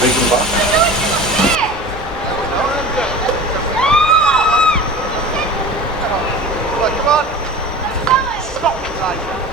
Making the bus? Come on. Stop it,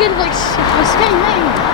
scared of like scaring me.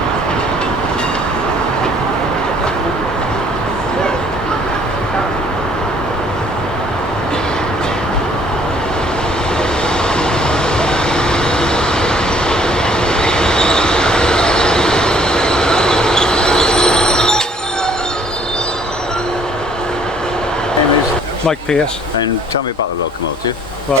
Mike Pearce. And tell me about the locomotive. Well,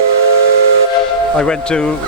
I went to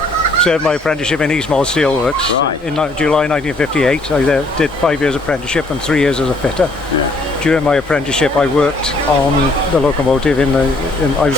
serve my apprenticeship in Eastmoor Steelworks in July 1958. I did 5 years apprenticeship and 3 years as a fitter. Yeah. During my apprenticeship I worked on the locomotive I was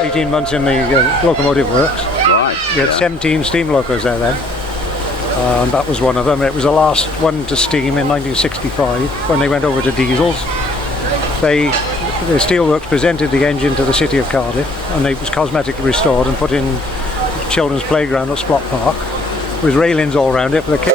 18 months in the locomotive works. Right. We had 17 steam locos there then. And that was one of them. It was the last one to steam in 1965 when they went over to diesels. The steelworks presented the engine to the city of Cardiff, and it was cosmetically restored and put in children's playground at Splot Park with railings all around it with a kick.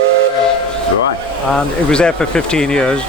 Right. And it was there for 15 years.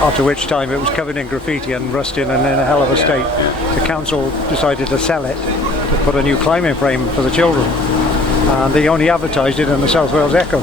after which time it was covered in graffiti and rusting and in a hell of a state. The council decided to sell it to put a new climbing frame for the children, and they only advertised it in the South Wales Echo.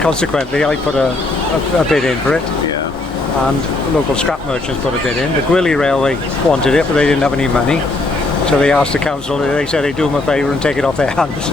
Consequently, I put a bid in for it, and local scrap merchants put a bid in. The Gwilly Railway wanted it, but they didn't have any money, so they asked the council, they said they'd do them a favour and take it off their hands.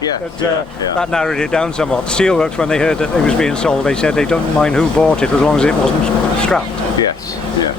That narrowed it down somewhat. The Steelworks, when they heard that it was being sold, they said they don't mind who bought it as long as it wasn't scrapped. Yes.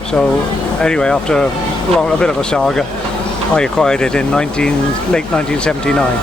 So anyway, after a bit of a saga, I acquired it in late 1979.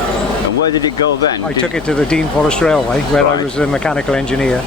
And where did it go then? I took it to the Dean Forest Railway, where I was a mechanical engineer,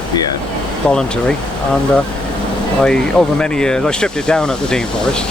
voluntary, and over many years I stripped it down at the Dean Forest,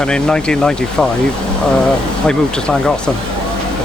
and in 1995 I moved to Llangollen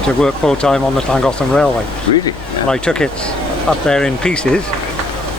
to work full-time on the Llangollen Railway. Really? And I took it up there in pieces,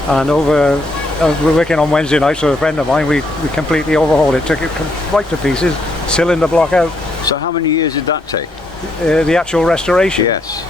and we're working on Wednesday nights with a friend of mine, we completely overhauled it, took it right to pieces, cylinder block out. So how many years did that take? The actual restoration? Yes.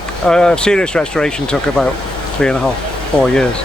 Serious restoration took about 3.5, 4 years.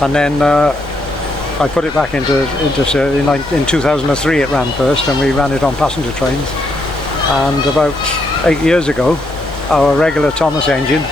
And then I put it back into in 2003 it ran first, and we ran it on passenger trains. And about 8 years ago, our regular Thomas engine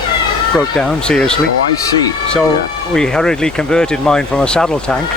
broke down seriously. Oh, I see. So we hurriedly converted mine from a saddle tank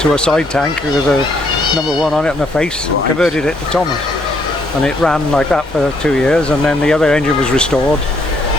to a side tank with a number 1 on it and a face, and converted it to Thomas. And it ran like that for 2 years, and then the other engine was restored.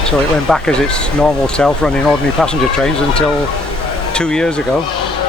So it went back as its normal self, running ordinary passenger trains until 2 years ago,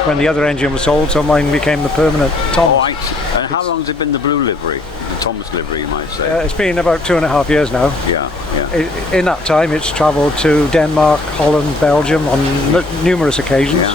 when the other engine was sold, so mine became the permanent Thomas. Oh, I see. And how long has it been the blue livery? The Thomas livery, you might say? It's been about 2.5 years now. Yeah. In that time, it's travelled to Denmark, Holland, Belgium on numerous occasions.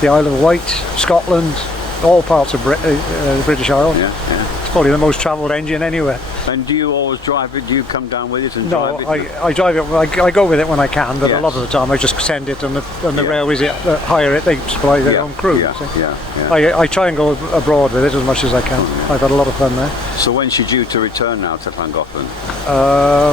The Isle of Wight, Scotland, all parts of the British Isles. It's probably the most travelled engine anywhere. And do you always drive it? Do you come down with it and drive it? I drive it. I go with it when I can, but a lot of the time I just send it, and the railways hire it. They supply their own crew. I try and go abroad with it as much as I can. I've had a lot of fun there. So when's she due to return now to Llangollen?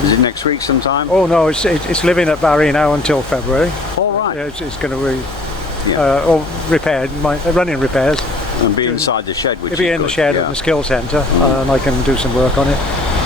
Is it next week sometime? Oh no, it's living at Barry now until February. All right. It's going to be repaired, running repairs. And be inside the shed, which it'll be in the shed at the skill centre, and I can do some work on it.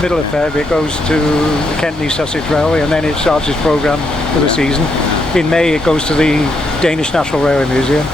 Middle of February it goes to the Kent and East Sussex Railway, and then it starts its programme for the season. In May it goes to the Danish National Railway Museum,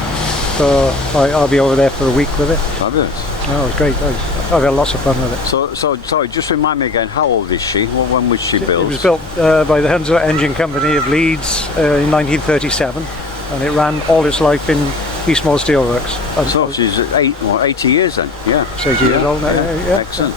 so I'll be over there for a week with it. Fabulous. Oh, it's great. I've had lots of fun with it. So sorry, just remind me again, how old is she? When was she built? It was built by the Hunter Engine Company of Leeds in 1937, and it ran all its life in Eastmoor Steelworks. So she's 80 years then? Yeah. She's 80 years old now. Excellent.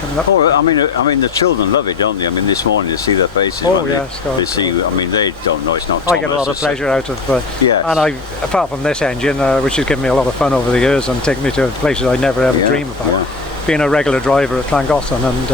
Coming up. Oh, I mean, the children love it, don't they? I mean, this morning to see their faces. Oh yes. They see. I mean, they don't know it's not Thomas. I get a lot of pleasure out of. Yes. And apart from this engine, which has given me a lot of fun over the years and taken me to places I never ever dream about. Being a regular driver at Llangollen and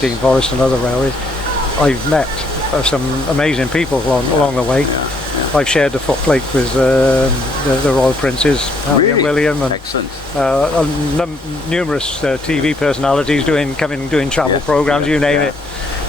Dean Forest and other railways, I've met some amazing people along the way. I've shared the footplate with the Royal Princes, Harry and William, and numerous TV personalities doing travel programmes, you name it.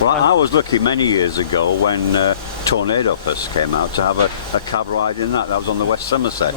Well, I was lucky many years ago when Tornado first came out to have a cab ride in that. That was on the West Somerset.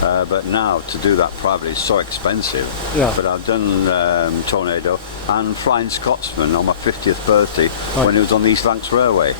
But now to do that privately is so expensive. But I've done Tornado and Flying Scotsman on my 50th birthday when it was on the East Lancs Railway.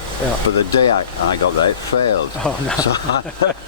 But the day I got there, it failed. Oh, no. So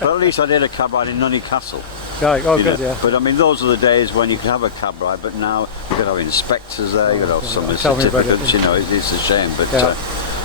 but at least I did a cab ride in Nunney Castle. Right, good, But I mean, those are the days when you can have a cab ride, but now you've got to have inspectors there, you've got to have some certificates, it's a shame. But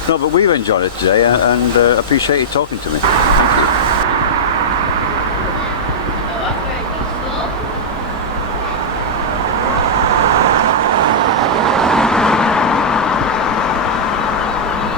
no, but we've enjoyed it today, and appreciate you talking to me.